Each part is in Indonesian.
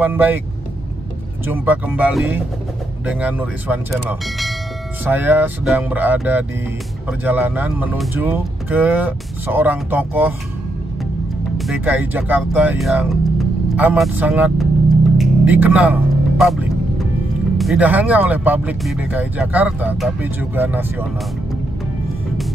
kawan baik, jumpa kembali dengan Nur Iswan Channel. Saya sedang berada di perjalanan menuju ke seorang tokoh DKI Jakarta yang amat sangat dikenal publik. Tidak hanya oleh publik di DKI Jakarta, tapi juga nasional.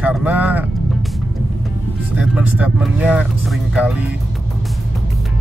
Karena statement-statementnya seringkali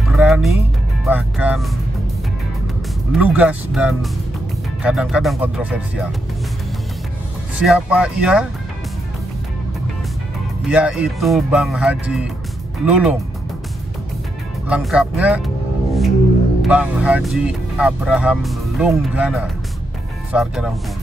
berani, bahkan lugas dan kadang-kadang kontroversial. Siapa ia? Yaitu Bang Haji Lulung. Lengkapnya Bang Haji Abraham Lunggana, sarjana hukum.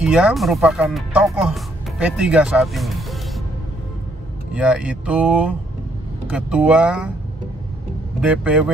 Ia merupakan tokoh P3 saat ini, yaitu Ketua DPW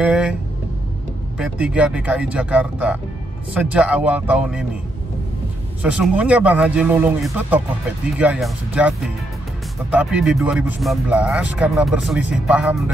P3 DKI Jakarta sejak awal tahun ini. Sesungguhnya Bang Haji Lulung itu tokoh P3 yang sejati, tetapi di 2019 karena berselisih paham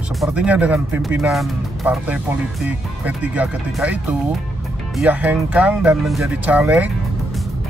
sepertinya dengan pimpinan partai politik P3 ketika itu, ia hengkang dan menjadi caleg,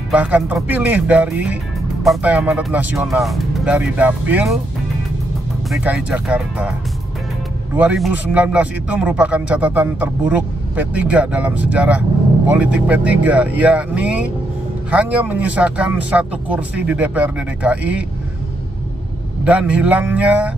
bahkan terpilih dari Partai Amanat Nasional dari Dapil DKI Jakarta. 2019 itu merupakan catatan terburuk P3 dalam sejarah politik P3, yakni hanya menyisakan 1 kursi di DPRD DKI dan hilangnya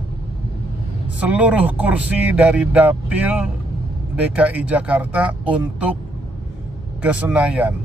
seluruh kursi dari Dapil DKI Jakarta untuk ke Senayan.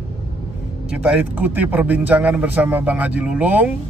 Kita ikuti perbincangan bersama Bang Haji Lulung.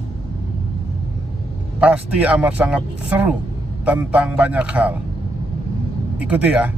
Pasti amat sangat seru tentang banyak hal. Ikuti ya.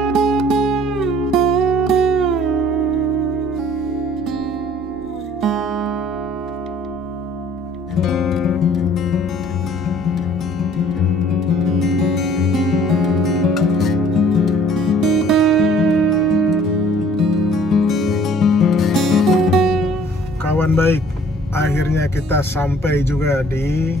Kawan baik, akhirnya kita sampai juga di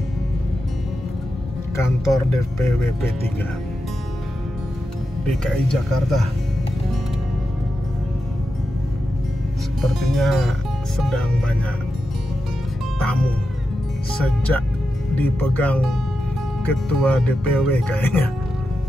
kantor DPW P3 DKI Jakarta. Sepertinya sedang banyak tamu sejak dipegang ketua DPW kayaknya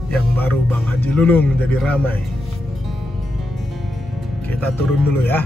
yang baru Bang Haji Lulung, jadi ramai. Kita turun dulu ya.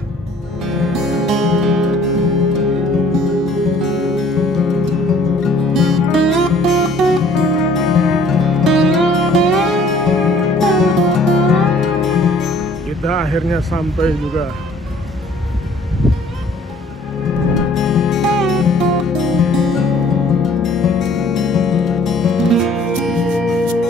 Kita akhirnya sampai juga.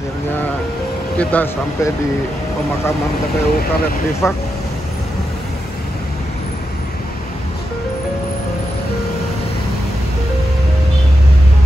Akhirnya kita sampai di pemakaman TPU Karet Bifak.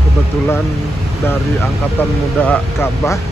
Kebetulan dari Angkatan Muda Ka'bah,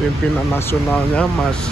pimpinan nasionalnya Mas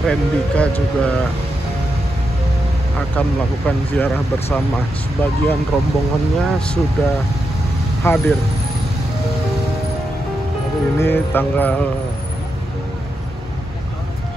Rendika juga akan melakukan ziarah bersama. Sebagian rombongannya sudah hadir. Hari ini tanggal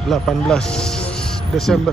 18 Desember.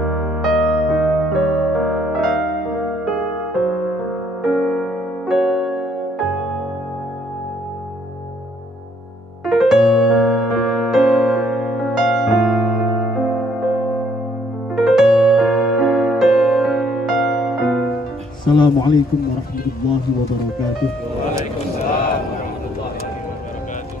Assalamualaikum warahmatullahi wabarakatuh. Waalaikumsalam warahmatullahi wabarakatuh.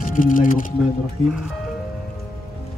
Bismillahirrahmanirrahim.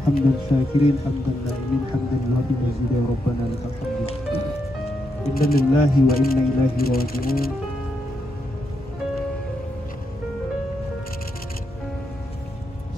Hamdan syakirin, hamdan na'imin, hamdan wafi mazidah Rabbana lakal hamdu. Inna lillahi wa inna ilaihi raji'un.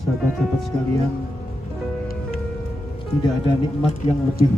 Sahabat-sahabat sekalian, tidak ada nikmat yang lebih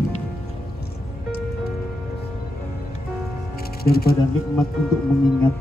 daripada nikmat untuk mengingat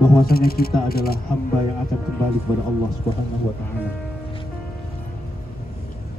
bahwasanya kita adalah hamba yang akan kembali kepada Allah Subhanahu wa Ta'ala.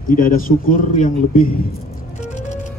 Tidak ada syukur yang lebih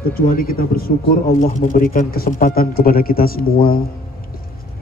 kecuali kita bersyukur Allah memberikan kesempatan kepada kita semua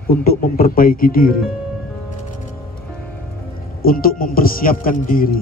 untuk memperbaiki diri, untuk mempersiapkan diri,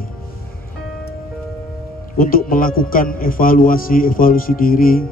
untuk melakukan evaluasi diri,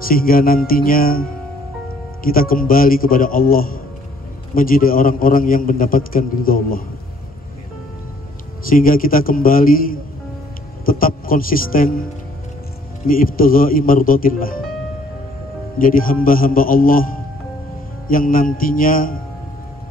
sehingga nantinya kita kembali kepada Allah menjadi orang-orang yang mendapatkan ridha Allah, sehingga kita kembali tetap konsisten liibtigha'i mardatillah, menjadi hamba-hamba Allah yang nantinya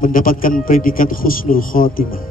mendapatkan predikat husnul khotimah.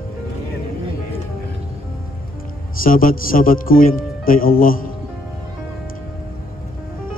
Sahabat-sahabatku yang dicintai Allah,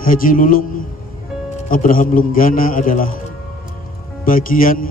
Haji Lulung Abraham Lunggana adalah bagian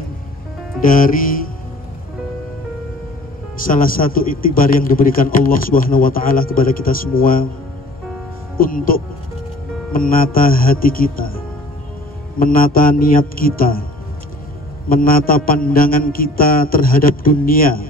dari salah satu iktibar yang diberikan Allah Subhanahu wa Ta'ala kepada kita semua untuk menata hati kita, menata niat kita, menata pandangan kita terhadap dunia,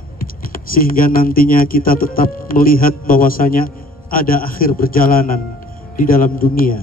sehingga nantinya kita tetap melihat bahwasanya ada akhir perjalanan di dalam dunia.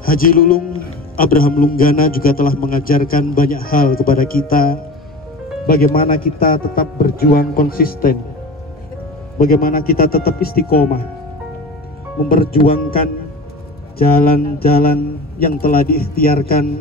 Haji Lulung Abraham Lunggana juga telah mengajarkan banyak hal kepada kita, bagaimana kita tetap berjuang konsisten, bagaimana kita tetap istiqomah memperjuangkan jalan-jalan yang telah diikhtiarkan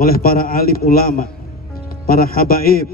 oleh para alim ulama, para habaib,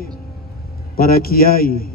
para kiai,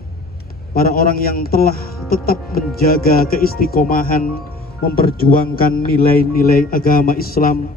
para orang yang telah tetap menjaga keistiqomahan, memperjuangkan nilai-nilai agama Islam,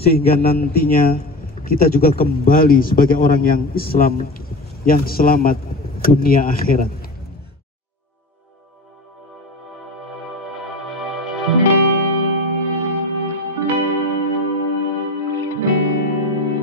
sehingga nantinya kita juga kembali sebagai orang yang Islam yang selamat dunia akhirat.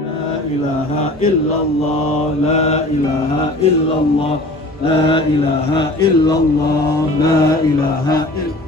La ilaha illallah, la ilaha illallah, la ilaha illallah, la ilaha illallah.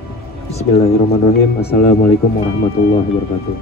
Bismillahirrahmanirrahim. Assalamualaikum warahmatullahi wabarakatuh.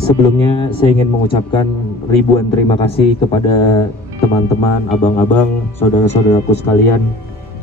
Sebelumnya saya ingin mengucapkan ribuan terima kasih kepada teman-teman, abang-abang, saudara-saudaraku sekalian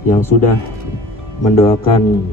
yang sudah mendoakan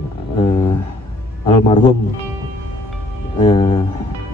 almarhum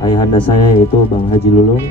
ayahanda saya, yaitu Bang Haji Lulung.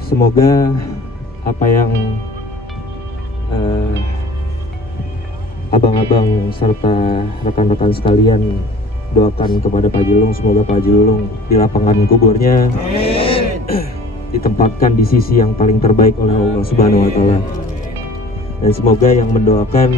Semoga apa yang abang-abang serta rekan-rekan sekalian doakan kepada Pak Haji Lulung, semoga Pak Haji Lulung di lapangan kuburnya ditempatkan di sisi yang paling terbaik oleh Allah Subhanahu wa Ta'ala. Dan semoga yang mendoakan,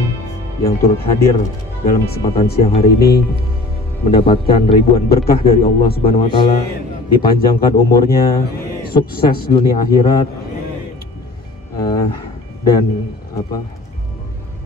yang turut hadir dalam kesempatan siang hari ini mendapatkan ribuan berkah dari Allah Subhanahu wa Ta'ala, dipanjangkan umurnya, sukses dunia akhirat, dan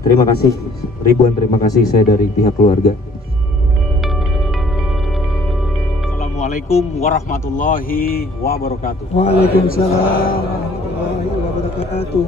terima kasih, ribuan terima kasih saya dari pihak keluarga. Assalamualaikum warahmatullahi wabarakatuh. Waalaikumsalam warahmatullahi wabarakatuh.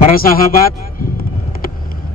Para sahabat,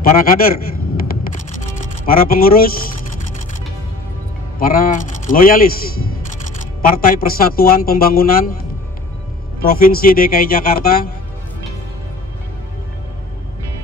para kader, para pengurus, para loyalis Partai Persatuan Pembangunan Provinsi DKI Jakarta,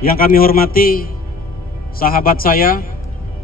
yang kami hormati sahabat saya,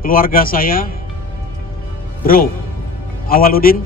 keluarga saya, Bro Awaludin,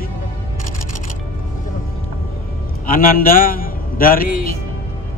Ananda dari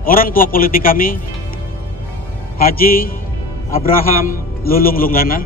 orang tua politik kami, Haji Abraham Lulung Lunggana,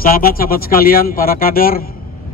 sahabat-sahabat sekalian, para kader,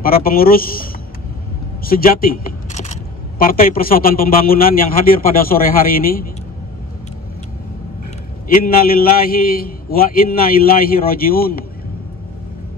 para pengurus sejati Partai Persatuan Pembangunan yang hadir pada sore hari ini. Inna lillahi wa inna ilaihi raji'un.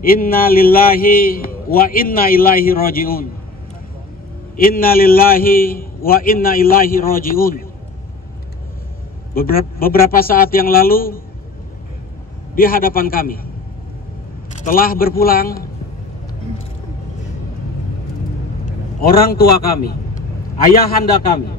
Inna lillahi wa inna ilaihi raji'un. Inna lillahi wa inna ilaihi raji'un. Beberapa saat yang lalu di hadapan kami telah berpulang orang tua kami, ayahanda kami,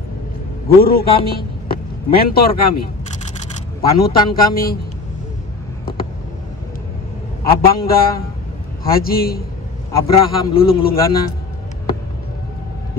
guru kami, mentor kami, panutan kami, Abangda Haji Abraham Lulung Lunggana,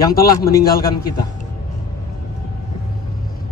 yang telah meninggalkan kita.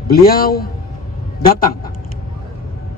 Beliau datang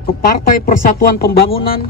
ke Partai Persatuan Pembangunan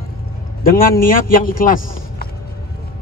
dengan niat yang ikhlas,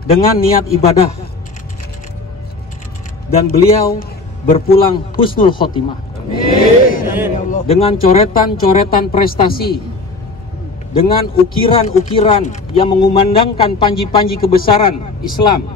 dengan niat ibadah, dan beliau berpulang husnul khotimah. Dengan coretan-coretan prestasi, dengan ukiran-ukiran yang mengumandangkan panji-panji kebesaran Islam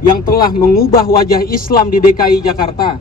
yang telah mengubah wajah Islam di DKI Jakarta,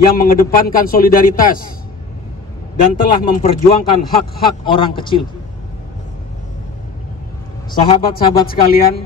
yang mengedepankan solidaritas dan telah memperjuangkan hak-hak orang kecil. Sahabat-sahabat sekalian,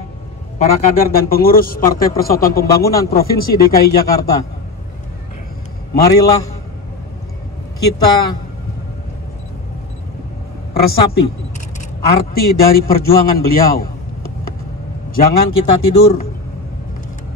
para kader dan pengurus Partai Persatuan Pembangunan Provinsi DKI Jakarta, marilah kita resapi arti dari perjuangan beliau. Jangan kita tidur,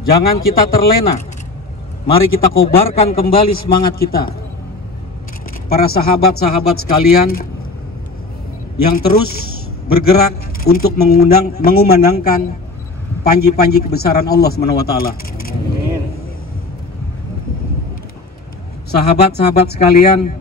jangan kita terlena. Mari kita kobarkan kembali semangat kita. Para sahabat-sahabat sekalian yang terus bergerak untuk mengumandangkan panji-panji kebesaran Allah SWT. Sahabat-sahabat sekalian,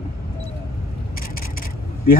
di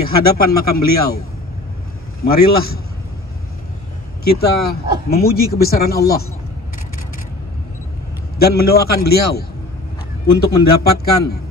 hadapan makam beliau, marilah kita memuji kebesaran Allah dan mendoakan beliau untuk mendapatkan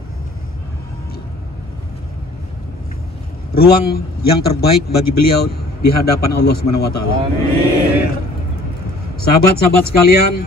ruang yang terbaik bagi beliau di hadapan Allah SWT. Sahabat-sahabat sekalian,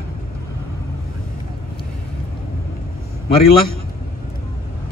marilah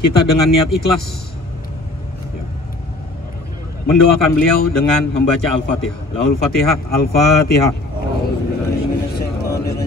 kita dengan niat ikhlas mendoakan beliau dengan membaca Al-Fatihah. Lahul Fatihah, Al-Fatihah.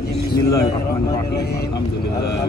Bismillahirrahmanirrahim. Alhamdulillah.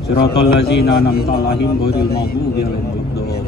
Shiratal ladzina an'amta 'alaihim ghairil maghdubi 'alaihim waladdallin.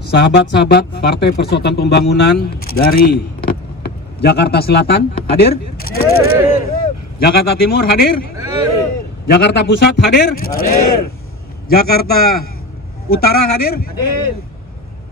Sahabat-sahabat Partai Persatuan Pembangunan dari Jakarta Selatan hadir? Jakarta Timur hadir? Jakarta Pusat hadir? Jakarta Utara hadir?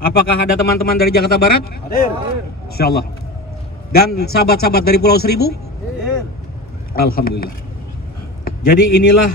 Apakah ada teman-teman dari Jakarta Barat? Insya Allah. Dan sahabat-sahabat dari Pulau Seribu? Alhamdulillah. Jadi inilah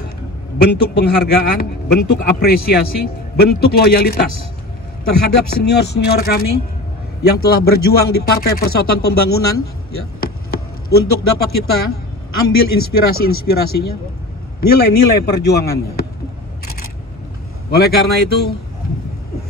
bentuk penghargaan, bentuk apresiasi, bentuk loyalitas terhadap senior-senior kami yang telah berjuang di Partai Persatuan Pembangunan, ya, untuk dapat kita ambil inspirasi-inspirasinya, nilai-nilai perjuangannya. Oleh karena itu,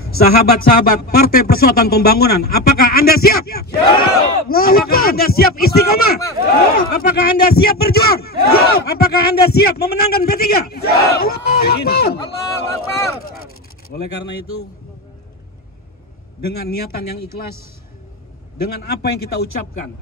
sahabat-sahabat Partai Persatuan Pembangunan, apakah Anda siap? Apakah Anda siap istiqomah? Apakah Anda siap berjuang? Apakah Anda siap memenangkan P3? Oleh karena itu, dengan niatan yang ikhlas, dengan apa yang kita ucapkan,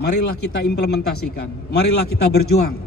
marilah kita implementasikan, marilah kita berjuang.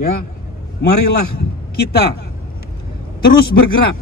Ya, marilah kita terus bergerak.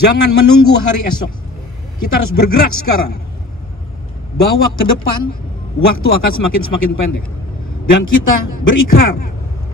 Jangan menunggu hari esok. Kita harus bergerak sekarang. Bahwa ke depan waktu akan semakin pendek. Dan kita berikrar,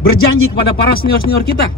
berjanji kepada para senior-senior kita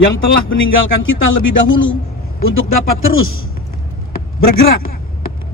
yang telah meninggalkan kita lebih dahulu untuk dapat terus bergerak,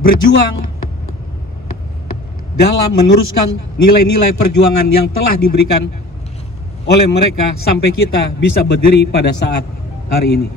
berjuang dalam meneruskan nilai-nilai perjuangan yang telah diberikan oleh mereka sampai kita bisa berdiri pada saat hari ini.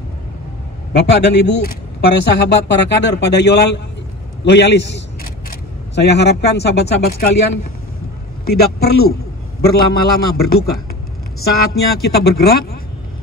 Bapak dan Ibu, para sahabat, para kader, pada loyalis, saya harapkan sahabat-sahabat sekalian tidak perlu berlama-lama berduka. Saatnya kita bergerak,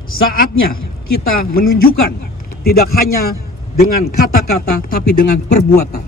saatnya kita menunjukkan tidak hanya dengan kata-kata tapi dengan perbuatan.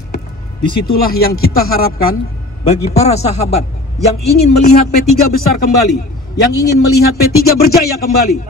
Disitulah yang kita harapkan bagi para sahabat yang ingin melihat P3 besar kembali, yang ingin melihat P3 berjaya kembali.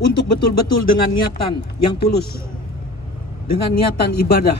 Untuk betul-betul dengan niatan yang tulus, dengan niatan ibadah,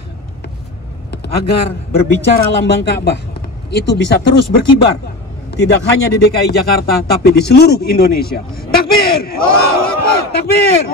agar berbicara lambang Ka'bah itu bisa terus berkibar, tidak hanya di DKI Jakarta tapi di seluruh Indonesia. Takbir! Takbir!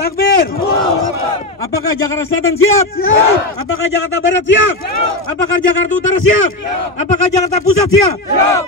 Takbir! Apakah Jakarta Selatan siap? Apakah Jakarta Barat siap? Apakah Jakarta Utara siap? Apakah Jakarta Pusat siap?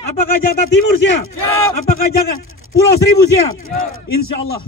Apakah Jakarta Timur siap? Apakah Jakarta Pulau Seribu siap? Insya Allah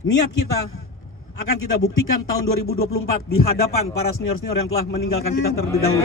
niat kita akan kita buktikan tahun 2024 di hadapan para senior-senior yang telah meninggalkan kita terlebih dahulu.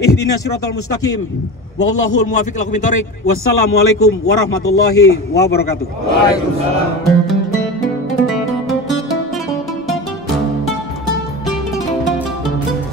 Ihdinas siratal mustaqim, wallahul muwaffiq ila aqwamit thoriq. Wassalamualaikum warahmatullahi wabarakatuh.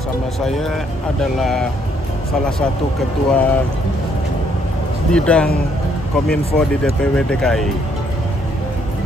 Sama saya adalah salah satu ketua bidang Kominfo di DPW DKI,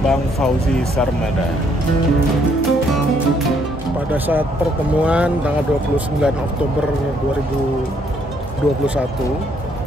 Bang Fauzi Sarmada. Pada saat pertemuan tanggal 29 Oktober 2021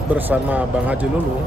bersama Bang Haji Lulung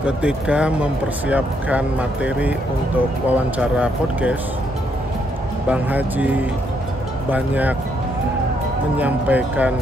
ketika mempersiapkan materi untuk wawancara podcast, Bang Haji banyak menyampaikan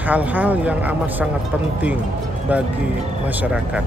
hal-hal yang amat sangat penting bagi masyarakat,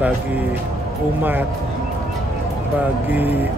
bagi umat, bagi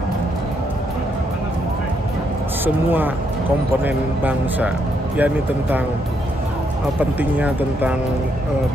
semua komponen bangsa, yakni tentang pentingnya tentang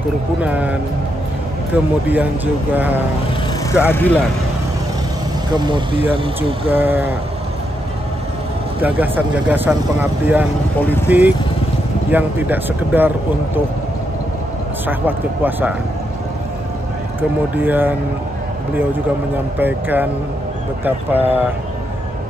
kerukunan, kemudian juga keadilan, kemudian juga gagasan-gagasan pengabdian politik yang tidak sekedar untuk syahwat kekuasaan. Kemudian beliau juga menyampaikan betapa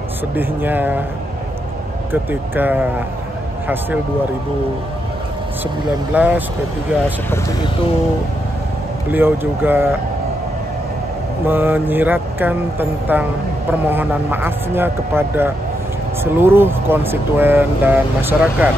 sedihnya ketika hasil 2019 P3 seperti itu. Beliau juga menyiratkan tentang permohonan maafnya kepada seluruh konstituen dan masyarakat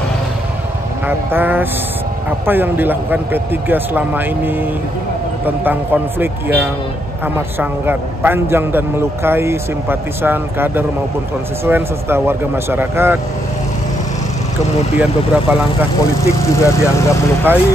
atas apa yang dilakukan P3 selama ini, tentang konflik yang amat sangat panjang dan melukai simpatisan, kader maupun konstituen serta warga masyarakat. Kemudian beberapa langkah politik juga dianggap melukai.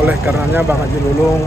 Oleh karenanya Bang Haji Lulung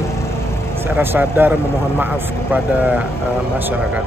secara sadar memohon maaf kepada masyarakat.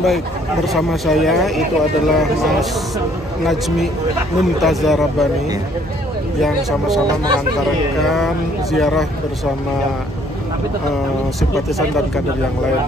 Baik, bersama saya itu adalah Mas Najmi Mumtaza Rabbani yang sama-sama mengantarkan ziarah bersama simpatisan dan kader yang lain.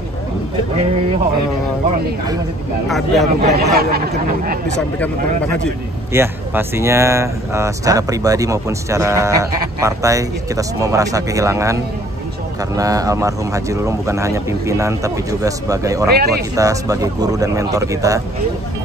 Ada beberapa hal yang mungkin disampaikan tentang Bang Haji. Ya, pastinya secara pribadi maupun secara partai kita semua merasa kehilangan. Karena almarhum Haji Lulung bukan hanya pimpinan tapi juga sebagai orang tua kita, sebagai guru dan mentor kita.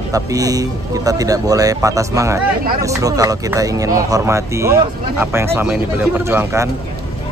tapi kita tidak boleh patah semangat. Justru kalau kita ingin menghormati apa yang selama ini beliau perjuangkan,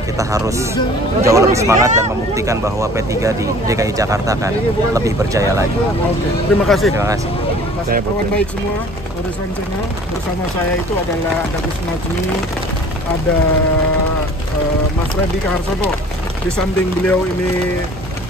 kita harus jauh lebih semangat dan membuktikan bahwa P3 di DKI Jakarta akan lebih berjaya lagi. Oke, terima kasih. Terima kasih. Kawan baik semua, Nur Iswan Channel. Bersama saya itu adalah ada Gus Najmi, ada Mas Randy Kaharsono. Di samping beliau ini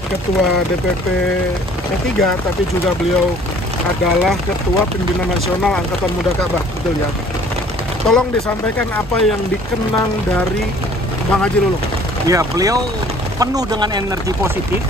Ketua DPP P3, tapi juga beliau adalah Ketua Pimpinan Nasional Angkatan Muda Ka'bah. Betul ya? Tolong disampaikan apa yang dikenang dari Bang Haji Lulung. Ya, beliau penuh dengan energi positif,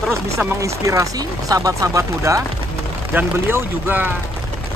terus bisa menginspirasi sahabat-sahabat muda, dan beliau juga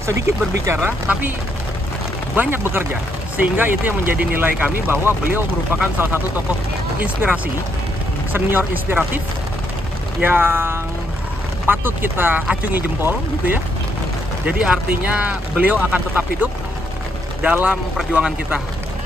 sedikit berbicara, tapi banyak bekerja. Sehingga itu yang menjadi nilai kami bahwa beliau merupakan salah satu tokoh inspirasi, senior inspiratif, yang patut kita acungi jempol gitu ya. Jadi artinya beliau akan tetap hidup dalam perjuangan kita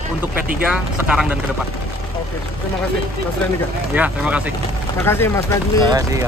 untuk P3 sekarang dan ke depan. Oke, terima kasih Mas Randy. Ya, terima kasih. Terima kasih Mas Najmi. Terima kasih.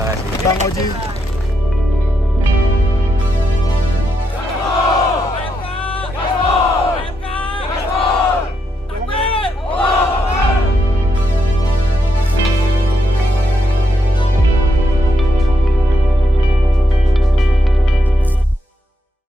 Bang Oji.